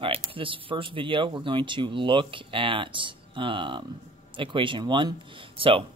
Alright, for this first video, we're going to look at equation 1. So,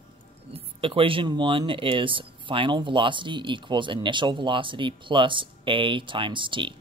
equation 1 is final velocity equals initial velocity plus a times t.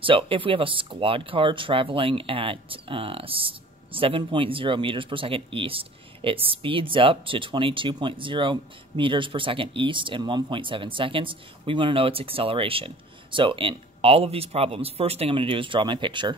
So, if we have a squad car traveling at 7.0 meters per second east, it speeds up to 22.0 meters per second east in 1.7 seconds. We want to know its acceleration. So, in all of these problems, first thing I'm going to do is draw my picture.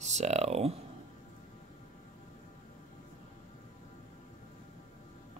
So,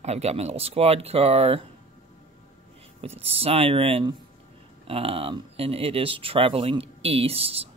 I've got my little squad car with its siren, and it is traveling east,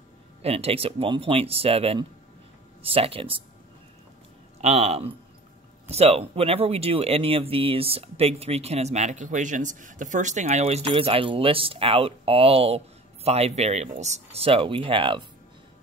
and it takes it 1.7 seconds. So, whenever we do any of these big three kinematic equations, the first thing I always do is I list out all 5 variables. So, we have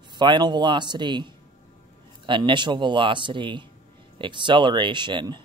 final velocity, initial velocity, acceleration,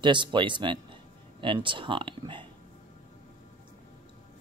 displacement, and time.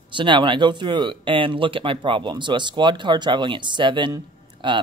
So now when I go through and look at my problem, so a squad car traveling at 7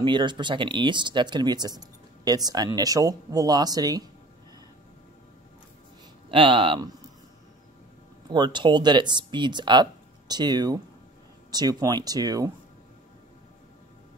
meters per second east, that's going to be its initial velocity. We're told that it speeds up to 2.2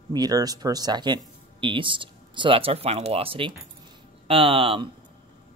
meters per second east, so that's our final velocity.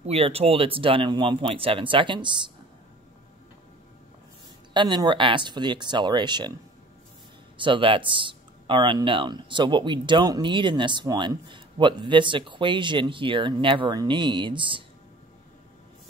We are told it's done in 1.7 seconds, and then we're asked for the acceleration, so that's our unknown. So what we don't need in this one, what this equation here never needs,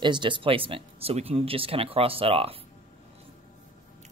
is displacement, so we can just kind of cross that off.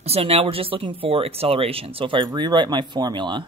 So now we're just looking for acceleration. So if I rewrite my formula,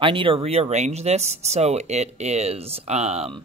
I need to rearrange this so it is A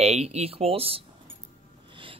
equals.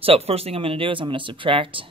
So first thing I'm going to do is I'm going to subtract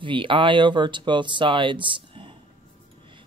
VI over to both sides.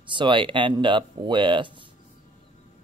So I end up with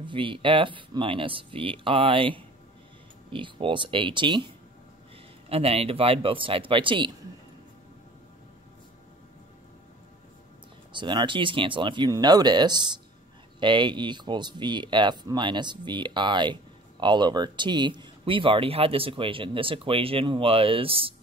VF minus VI equals AT. And then I divide both sides by T. So then our t's cancel. And if you notice, A equals VF minus VI all over T, we've already had this equation. This equation was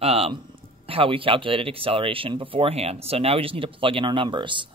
how we calculated acceleration beforehand. So now we just need to plug in our numbers.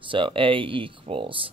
So A equals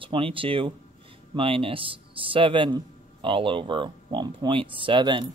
22 minus 7 all over 1.7.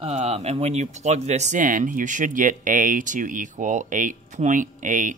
And when you plug this in, you should get A to equal 8.8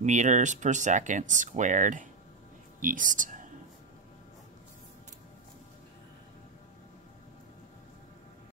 meters per second squared east.